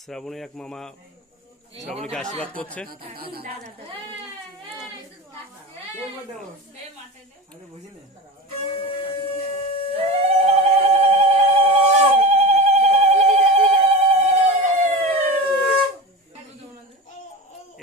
শ্রাবণীর এক মামা শ্রাবণীকে আশীর্বাদ করছে।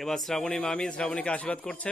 এবার শ্রাবণী মামি শ্রাবণীকে আশীর্বাদ করছে।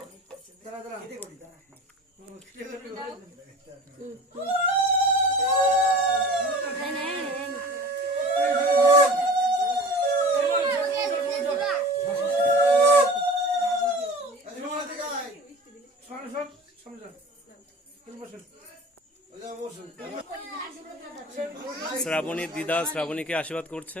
শ্রাবণীর দিদা শ্রাবণীকে আশীর্বাদ করছে।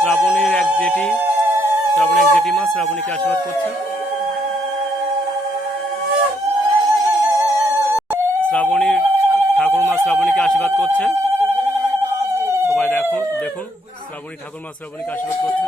শ্রাবণীর এক জেঠিমা শ্রাবণীকে আশীর্বাদ করছে। শ্রাবণীর ঠাকুরমা শ্রাবণীকে আশীর্বাদ করছে। সবাই দেখুন শ্রাবণী ঠাকুরমা শ্রাবণীকে আশীর্বাদ করছে।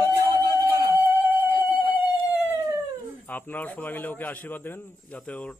আপনারাও সবাই মিলে ওকে আশীর্বাদ দেবেন যাতে ওর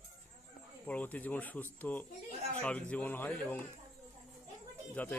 পরবর্তী জীবন সুস্থ স্বাভাবিক জীবন হয় এবং যাতে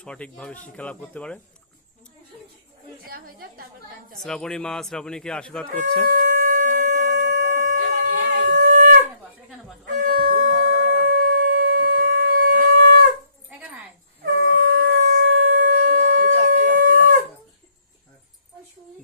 সঠিকভাবে শিক্ষালাভ করতে পারে। শ্রাবণী মা শ্রাবণীকে আশীর্বাদ করছে।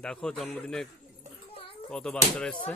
দেখো জন্মদিনে কত বাচ্চারা এসছে।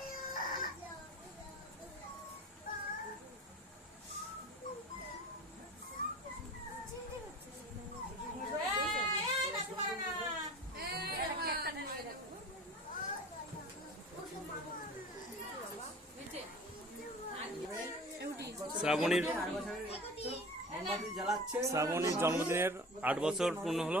শ্রাবণীর জন্মদিনের 8 বছর পূর্ণ হলো।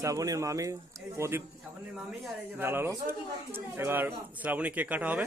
শ্রাবণীর মামি প্রদীপ জ্বালালো। এবার শ্রাবণী কেক কাটা হবে।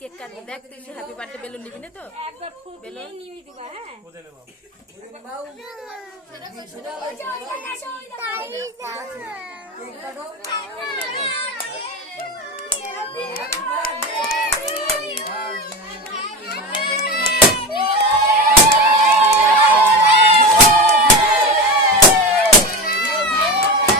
কেক কাটবো দেখ তুই হ্যাপি বার্থডে বেলুন নিবি না তো বেলুন নিবি দিবা হ্যাঁ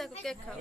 দেখো কেক খাও।